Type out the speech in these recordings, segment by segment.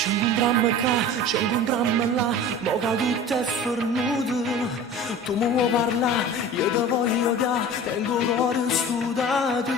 Ci incontriamo qua, ci incontriamo là, mo che tutto è fornuto. Tu mi vuoi parlare, io ti voglio dare, tengo il cuore studato.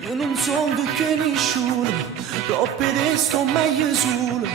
Io non sono più che nessuno, troppo te sto meglio solo.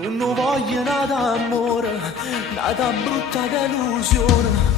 Non voglio nada amore, nada brutta delusione.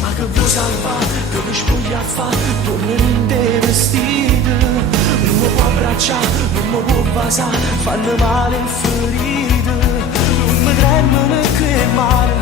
Ma che vuoi salvare, che mi spoglia a fare, torno in te vestito. Non mi può abbracciare, non mi può basare, fanno male in ferite. Non mi tremano che male,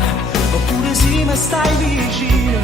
oppure sì mi stai vicino.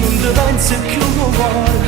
Non ti pensi più tuo cuore,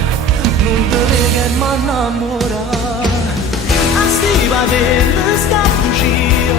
non ti vedi che mi innamora. A sti padelle sta bugia,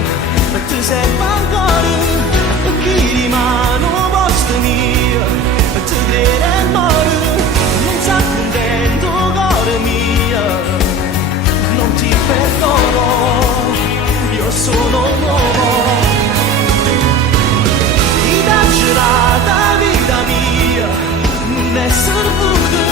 ma tu sei ancora, e chi rimane posto mio, e tu credi e muore, non sta contento cuore mio. Non ti perdono, io sono un uomo. Ti da giurata vita mia, non è servuto,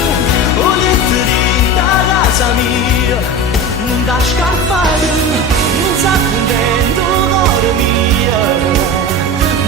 voglietti da casa mia, non da scappare, non sa contento cuore mio.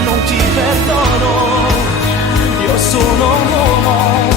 Non ti perdono, io sono un uomo.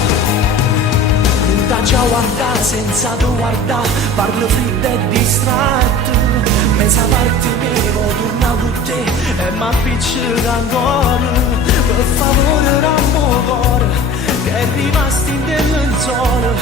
Da già guardare senza tu guardare, parlo fritto e distratto. Mezza parte mia, torna con te e mi appiccica ancora. Per favore rammo cuore, che è rimasto in te lenzuola.